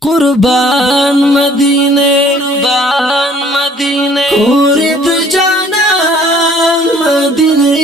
قربان مدینه قربان مدینه اورد جانان مدینه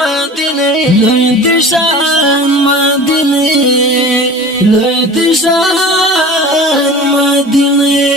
مدینه لوی دشان مدینه لوی دشان مدینه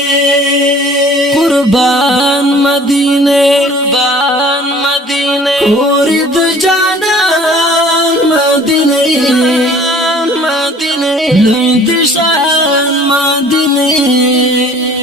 قربان مدینه قربان مدینه اورد جانان مدینه مدینه لوی دشان مدینه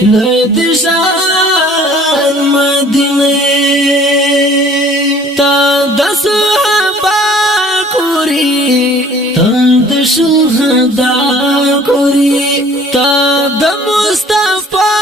لوی دشان مدینه تا د صحابه کوری تا د شهدا کوری تا د مصطفی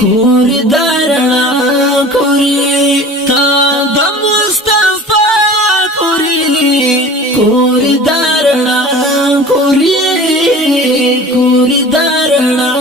کوری درنا کوری تا د مصطفی کوری درنا کوری درنا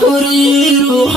کوری روح